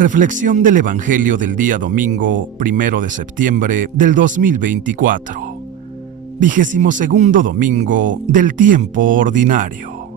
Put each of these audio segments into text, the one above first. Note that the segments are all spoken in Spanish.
Reflexión del Evangelio del día domingo, 1 de septiembre del 2024. 22º domingo del tiempo ordinario.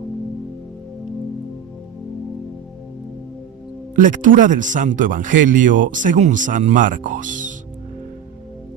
Lectura del Santo Evangelio según San Marcos.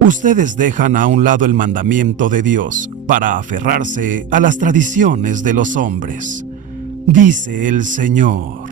Ustedes dejan a un lado el mandamiento de Dios para aferrarse a las tradiciones de los hombres, dice el Señor.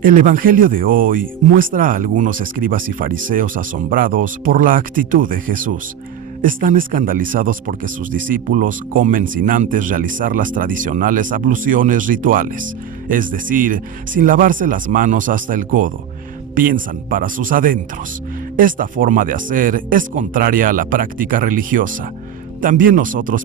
El Evangelio de hoy muestra a algunos escribas y fariseos asombrados por la actitud de Jesús. Están escandalizados porque sus discípulos comen sin antes realizar las tradicionales abluciones rituales, es decir, sin lavarse las manos hasta el codo. Piensan para sus adentros: esta forma de hacer es contraria a la práctica religiosa. También nosotros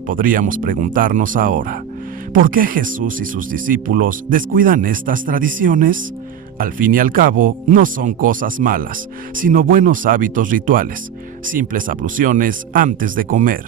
podríamos preguntarnos ahora: ¿por qué Jesús y sus discípulos descuidan estas tradiciones? Al fin y al cabo, no son cosas malas, sino buenos hábitos rituales, simples abluciones antes de comer.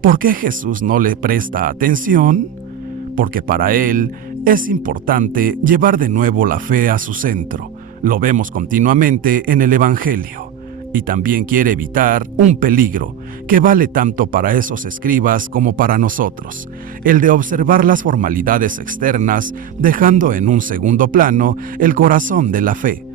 ¿Por qué Jesús no le presta atención? Porque para él es importante llevar de nuevo la fe a su centro. Lo vemos continuamente en el Evangelio. Y también quiere evitar un peligro que vale tanto para esos escribas como para nosotros, el de observar las formalidades externas, dejando en un segundo plano el corazón de la fe.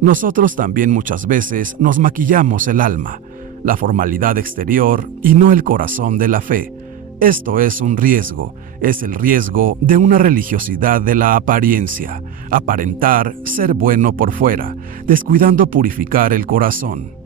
Nosotros también muchas veces nos maquillamos el alma, la formalidad exterior y no el corazón de la fe. Esto es un riesgo, es el riesgo de una religiosidad de la apariencia, aparentar ser bueno por fuera, descuidando purificar el corazón.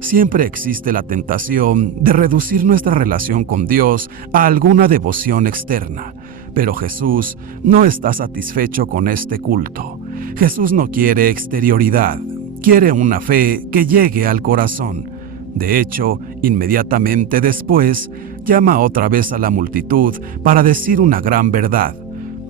Siempre existe la tentación de reducir nuestra relación con Dios a alguna devoción externa, pero Jesús no está satisfecho con este culto. Jesús no quiere exterioridad, quiere una fe que llegue al corazón. De hecho, inmediatamente después, llama otra vez a la multitud para decir una gran verdad: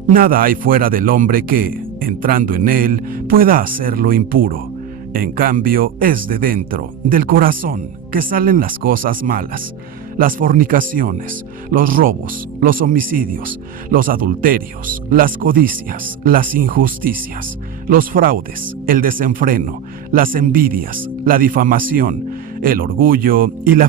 nada hay fuera del hombre que, entrando en él, pueda hacerlo impuro. En cambio, es de dentro, del corazón, que salen las cosas malas, las fornicaciones, los robos, los homicidios, los adulterios, las codicias, las injusticias, los fraudes, el desenfreno, las envidias, la difamación, el orgullo y la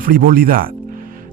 frivolidad.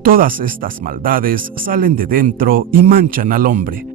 Todas estas maldades salen de dentro y manchan al hombre.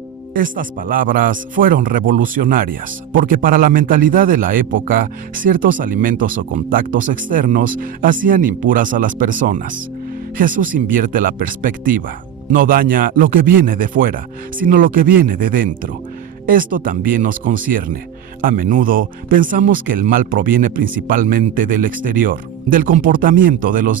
Estas palabras fueron revolucionarias, porque para la mentalidad de la época, ciertos alimentos o contactos externos hacían impuras a las personas. Jesús invierte la perspectiva. No daña lo que viene de fuera, sino lo que viene de dentro. Esto también nos concierne. A menudo pensamos que el mal proviene principalmente del exterior, del comportamiento de los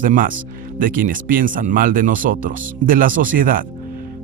demás, de quienes piensan mal de nosotros, de la sociedad.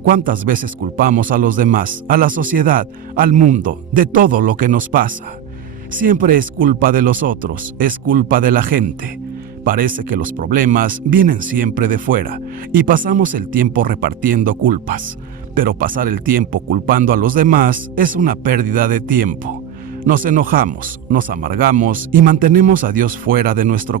¿Cuántas veces culpamos a los demás, a la sociedad, al mundo, de todo lo que nos pasa? Siempre es culpa de los otros, es culpa de la gente. Parece que los problemas vienen siempre de fuera y pasamos el tiempo repartiendo culpas. Pero pasar el tiempo culpando a los demás es una pérdida de tiempo. Nos enojamos, nos amargamos y mantenemos a Dios fuera de nuestro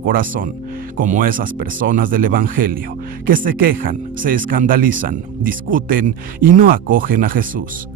corazón, como esas personas del Evangelio, que se quejan, se escandalizan, discuten y no acogen a Jesús.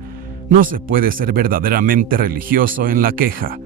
No se puede ser verdaderamente religioso en la queja.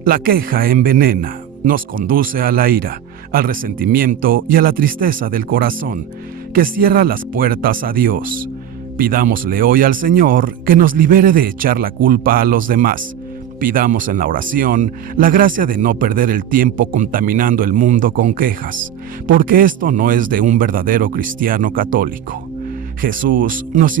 La queja envenena, nos conduce a la ira, al resentimiento y a la tristeza del corazón, que cierra las puertas a Dios. Pidámosle hoy al Señor que nos libere de echar la culpa a los demás. Pidamos en la oración la gracia de no perder el tiempo contaminando el mundo con quejas, porque esto no es de un verdadero cristiano católico. Jesús nos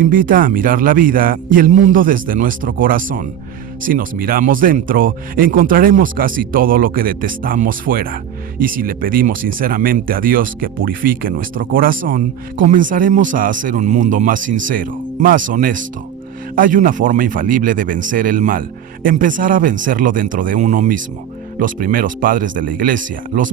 invita a mirar la vida y el mundo desde nuestro corazón. Si nos miramos dentro, encontraremos casi todo lo que detestamos fuera. Y si le pedimos sinceramente a Dios que purifique nuestro corazón, comenzaremos a hacer un mundo más sincero, más honesto. Hay una forma infalible de vencer el mal, empezar a vencerlo dentro de uno mismo. Los primeros padres de la Iglesia, los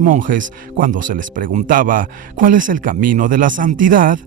monjes, cuando se les preguntaba ¿cuál es el camino de la santidad?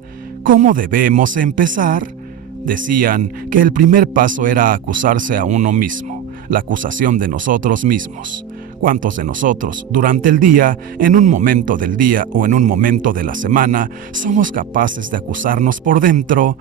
¿Cómo debemos empezar? Decían que el primer paso era acusarse a uno mismo, la acusación de nosotros mismos. ¿Cuántos de nosotros, durante el día, en un momento del día o en un momento de la semana, somos capaces de acusarnos por dentro?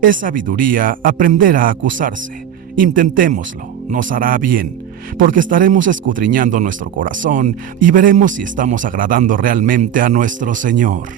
Es sabiduría aprender a acusarse Intentémoslo, nos hará bien, porque estaremos escudriñando nuestro corazón y veremos si estamos agradando realmente a nuestro Señor.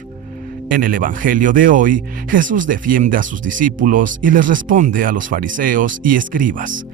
En el Evangelio de hoy, Jesús defiende a sus discípulos y les responde a los fariseos y escribas: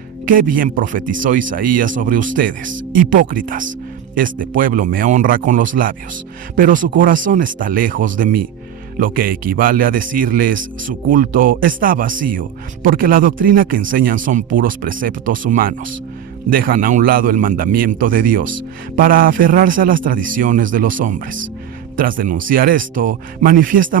«Qué bien profetizó Isaías sobre ustedes, hipócritas. Este pueblo me honra con los labios, pero su corazón está lejos de mí». Lo que equivale a decirles: su culto está vacío, porque la doctrina que enseñan son puros preceptos humanos. Dejan a un lado el mandamiento de Dios para aferrarse a las tradiciones de los hombres. Tras denunciar esto, manifiesta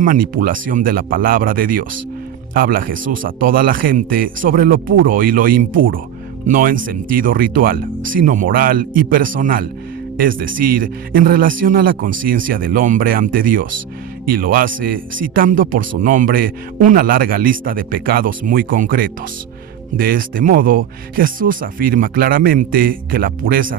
manipulación de la palabra de Dios. Habla Jesús a toda la gente sobre lo puro y lo impuro, no en sentido ritual, sino moral y personal, es decir, en relación a la conciencia del hombre ante Dios, y lo hace citando por su nombre una larga lista de pecados muy concretos. De este modo, Jesús afirma claramente que la pureza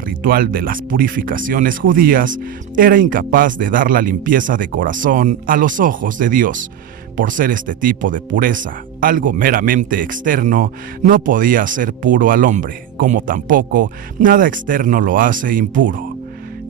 ritual de las purificaciones judías era incapaz de dar la limpieza de corazón a los ojos de Dios. Por ser este tipo de pureza algo meramente externo, no podía hacer puro al hombre, como tampoco nada externo lo hace impuro.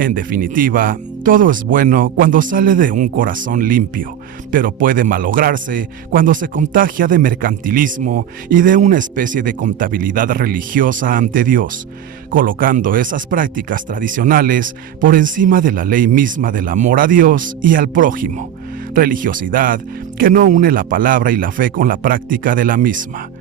En definitiva, todo es bueno cuando sale de un corazón limpio, pero puede malograrse cuando se contagia de mercantilismo y de una especie de contabilidad religiosa ante Dios, colocando esas prácticas tradicionales por encima de la ley misma del amor a Dios y al prójimo. Religiosidad que no une la palabra y la fe con la práctica de la misma.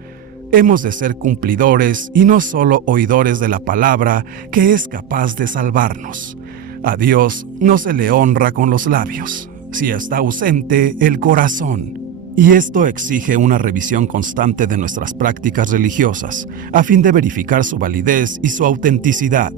Hemos de ser cumplidores y no solo oidores de la palabra que es capaz de salvarnos. A Dios no se le honra con los labios, si está ausente el corazón. Y esto exige una revisión constante de nuestras prácticas religiosas, a fin de verificar su validez y su autenticidad.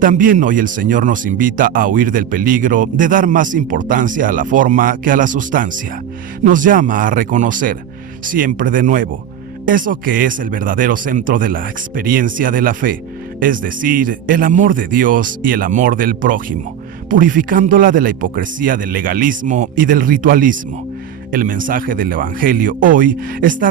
También hoy el Señor nos invita a huir del peligro de dar más importancia a la forma que a la sustancia. Nos llama a reconocer, siempre de nuevo, eso que es el verdadero centro de la experiencia de la fe, es decir, el amor de Dios y el amor del prójimo, purificándola de la hipocresía del legalismo y del ritualismo. El mensaje del Evangelio hoy está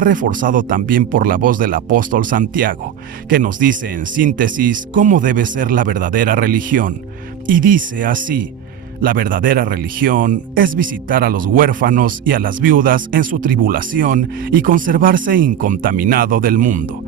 reforzado también por la voz del apóstol Santiago, que nos dice en síntesis cómo debe ser la verdadera religión. Y dice así: la verdadera religión es visitar a los huérfanos y a las viudas en su tribulación y conservarse incontaminado del mundo.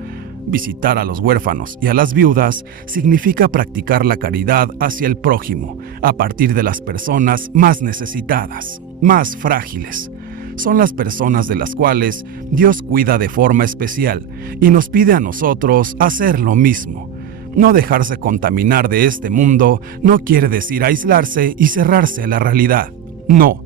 Visitar a los huérfanos y a las viudas significa practicar la caridad hacia el prójimo, a partir de las personas más necesitadas, más frágiles. Son las personas de las cuales Dios cuida de forma especial y nos pide a nosotros hacer lo mismo. No dejarse contaminar de este mundo no quiere decir aislarse y cerrarse a la realidad. No,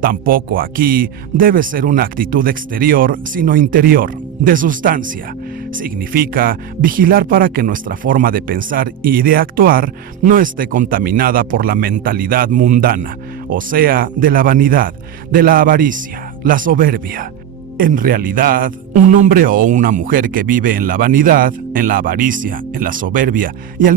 tampoco aquí debe ser una actitud exterior, sino interior, de sustancia. Significa vigilar para que nuestra forma de pensar y de actuar no esté contaminada por la mentalidad mundana, o sea, de la vanidad, de la avaricia, la soberbia. En realidad, un hombre o una mujer que vive en la vanidad, en la avaricia, en la soberbia y al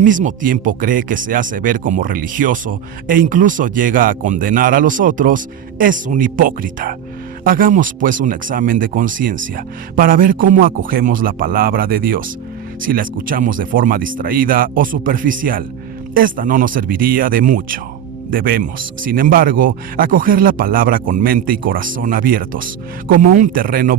mismo tiempo cree que se hace ver como religioso e incluso llega a condenar a los otros, es un hipócrita. Hagamos pues un examen de conciencia para ver cómo acogemos la palabra de Dios. Si la escuchamos de forma distraída o superficial, esta no nos serviría de mucho. Debemos, sin embargo, acoger la palabra con mente y corazón abiertos, como un terreno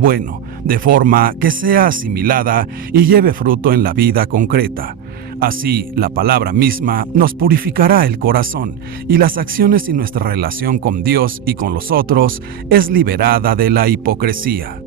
bueno, de forma que sea asimilada y lleve fruto en la vida concreta. Así, la palabra misma nos purificará el corazón y las acciones y nuestra relación con Dios y con los otros es liberada de la hipocresía.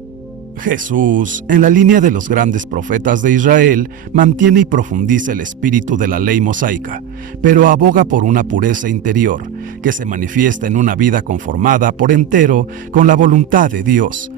Jesús, en la línea de los grandes profetas de Israel, mantiene y profundiza el espíritu de la ley mosaica, pero aboga por una pureza interior, que se manifiesta en una vida conformada por entero con la voluntad de Dios.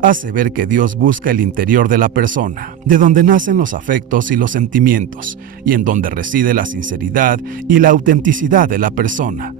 Hace ver que Dios busca el interior de la persona, de donde nacen los afectos y los sentimientos, y en donde reside la sinceridad y la autenticidad de la persona.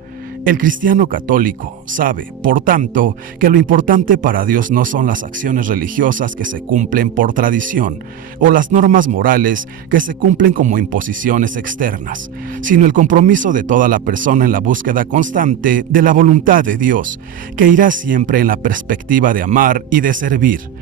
El cristiano católico sabe, por tanto, que lo importante para Dios no son las acciones religiosas que se cumplen por tradición o las normas morales que se cumplen como imposiciones externas, sino el compromiso de toda la persona en la búsqueda constante de la voluntad de Dios, que irá siempre en la perspectiva de amar y de servir.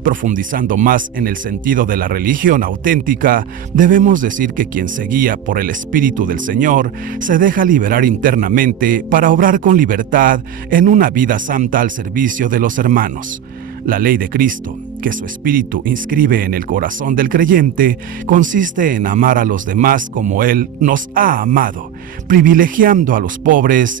profundizando más en el sentido de la religión auténtica, debemos decir que quien se guía por el Espíritu del Señor se deja liberar internamente para obrar con libertad en una vida santa al servicio de los hermanos. La ley de Cristo, que su Espíritu inscribe en el corazón del creyente, consiste en amar a los demás como Él nos ha amado, privilegiando a los pobres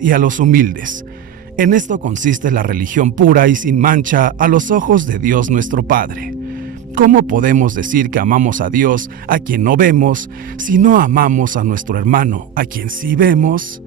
y a los humildes. En esto consiste la religión pura y sin mancha a los ojos de Dios nuestro Padre. ¿Cómo podemos decir que amamos a Dios a quien no vemos, si no amamos a nuestro hermano a quien sí vemos?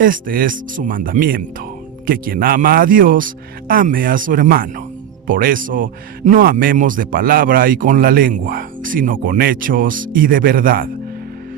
Este es su mandamiento, que quien ama a Dios, ame a su hermano. Por eso, no amemos de palabra y con la lengua, sino con hechos y de verdad.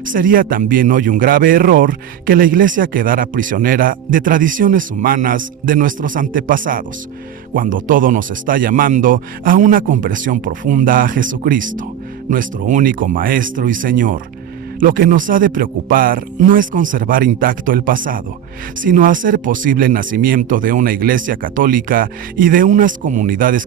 Sería también hoy un grave error que la Iglesia quedara prisionera de tradiciones humanas de nuestros antepasados, cuando todo nos está llamando a una conversión profunda a Jesucristo, nuestro único Maestro y Señor. Lo que nos ha de preocupar no es conservar intacto el pasado, sino hacer posible el nacimiento de una iglesia católica y de unas comunidades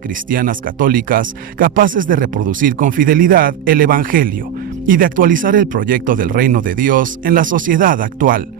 cristianas católicas capaces de reproducir con fidelidad el Evangelio y de actualizar el proyecto del reino de Dios en la sociedad actual.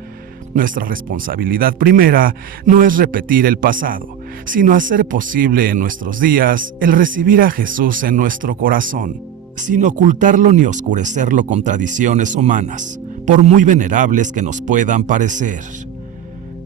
Nuestra responsabilidad primera no es repetir el pasado, sino hacer posible en nuestros días el recibir a Jesús en nuestro corazón, sin ocultarlo ni oscurecerlo con tradiciones humanas, por muy venerables que nos puedan parecer.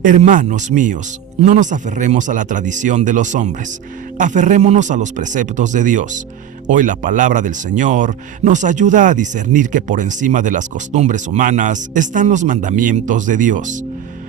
Hermanos míos, no nos aferremos a la tradición de los hombres, aferrémonos a los preceptos de Dios. Hoy la palabra del Señor nos ayuda a discernir que por encima de las costumbres humanas están los mandamientos de Dios.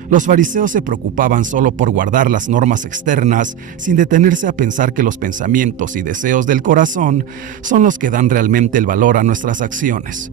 Los fariseos se preocupaban solo por guardar las normas externas, sin detenerse a pensar que los pensamientos y deseos del corazón son los que dan realmente el valor a nuestras acciones.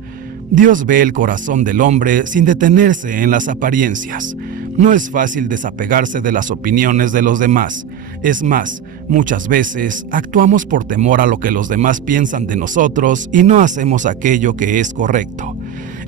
Dios ve el corazón del hombre sin detenerse en las apariencias. No es fácil desapegarse de las opiniones de los demás. Es más, muchas veces actuamos por temor a lo que los demás piensan de nosotros y no hacemos aquello que es correcto.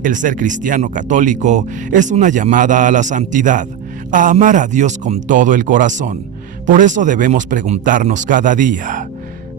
El ser cristiano católico es una llamada a la santidad, a amar a Dios con todo el corazón. Por eso debemos preguntarnos cada día: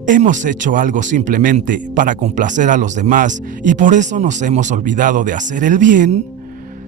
¿hemos hecho algo simplemente para complacer a los demás y por eso nos hemos olvidado de hacer el bien?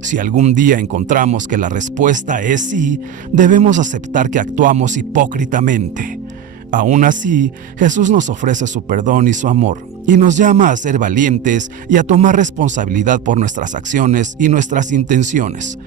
Si algún día encontramos que la respuesta es sí, debemos aceptar que actuamos hipócritamente. Aún así, Jesús nos ofrece su perdón y su amor, y nos llama a ser valientes y a tomar responsabilidad por nuestras acciones y nuestras intenciones.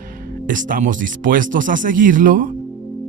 ¿Estamos dispuestos a seguirlo?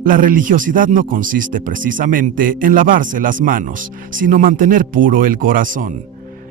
La religiosidad no consiste precisamente en lavarse las manos, sino mantener puro el corazón.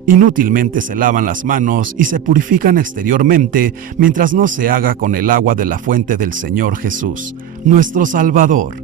Inútilmente se lavan las manos y se purifican exteriormente mientras no se haga con el agua de la fuente del Señor Jesús, nuestro Salvador.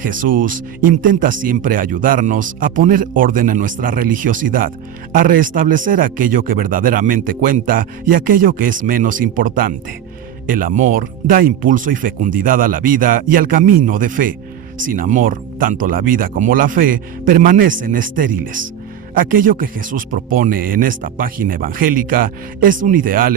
Jesús intenta siempre ayudarnos a poner orden en nuestra religiosidad, a restablecer aquello que verdaderamente cuenta y aquello que es menos importante. El amor da impulso y fecundidad a la vida y al camino de fe. Sin amor, tanto la vida como la fe permanecen estériles. Aquello que Jesús propone en esta página evangélica es un ideal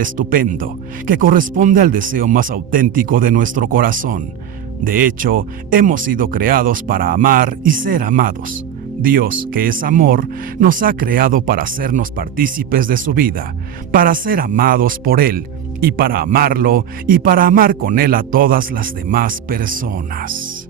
estupendo, que corresponde al deseo más auténtico de nuestro corazón. De hecho, hemos sido creados para amar y ser amados. Dios, que es amor, nos ha creado para hacernos partícipes de su vida, para ser amados por Él, y para amarlo y para amar con Él a todas las demás personas.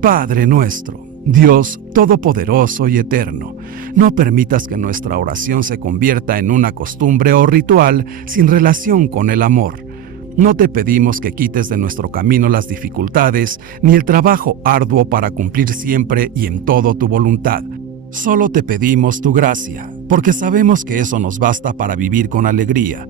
Padre nuestro, Dios todopoderoso y eterno, no permitas que nuestra oración se convierta en una costumbre o ritual sin relación con el amor. No te pedimos que quites de nuestro camino las dificultades ni el trabajo arduo para cumplir siempre y en todo tu voluntad. Solo te pedimos tu gracia, porque sabemos que eso nos basta para vivir con alegría,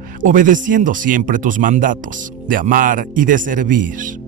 obedeciendo siempre tus mandatos, de amar y de servir.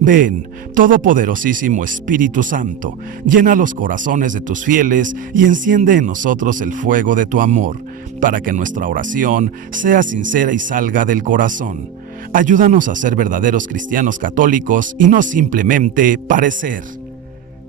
Ven, todopoderosísimo Espíritu Santo, llena los corazones de tus fieles y enciende en nosotros el fuego de tu amor, para que nuestra oración sea sincera y salga del corazón. Ayúdanos a ser verdaderos cristianos católicos y no simplemente parecer.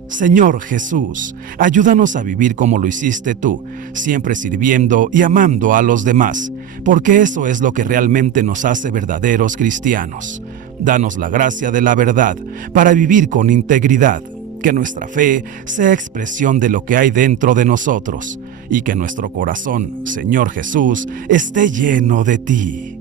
Señor Jesús, ayúdanos a vivir como lo hiciste tú, siempre sirviendo y amando a los demás, porque eso es lo que realmente nos hace verdaderos cristianos. Danos la gracia de la verdad para vivir con integridad. Que nuestra fe sea expresión de lo que hay dentro de nosotros y que nuestro corazón, Señor Jesús, esté lleno de ti.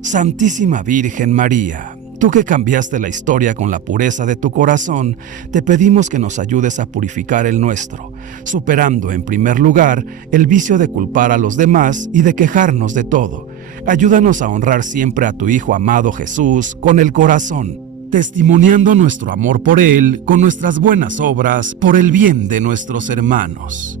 Santísima Virgen María, tú que cambiaste la historia con la pureza de tu corazón, te pedimos que nos ayudes a purificar el nuestro, superando en primer lugar el vicio de culpar a los demás y de quejarnos de todo. Ayúdanos a honrar siempre a tu Hijo amado Jesús con el corazón, testimoniando nuestro amor por Él con nuestras buenas obras por el bien de nuestros hermanos.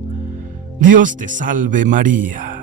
Dios te salve María.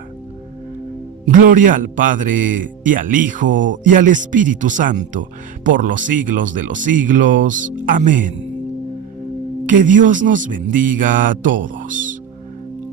Gloria al Padre, y al Hijo, y al Espíritu Santo, por los siglos de los siglos. Amén. Que Dios nos bendiga a todos.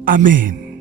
Amén.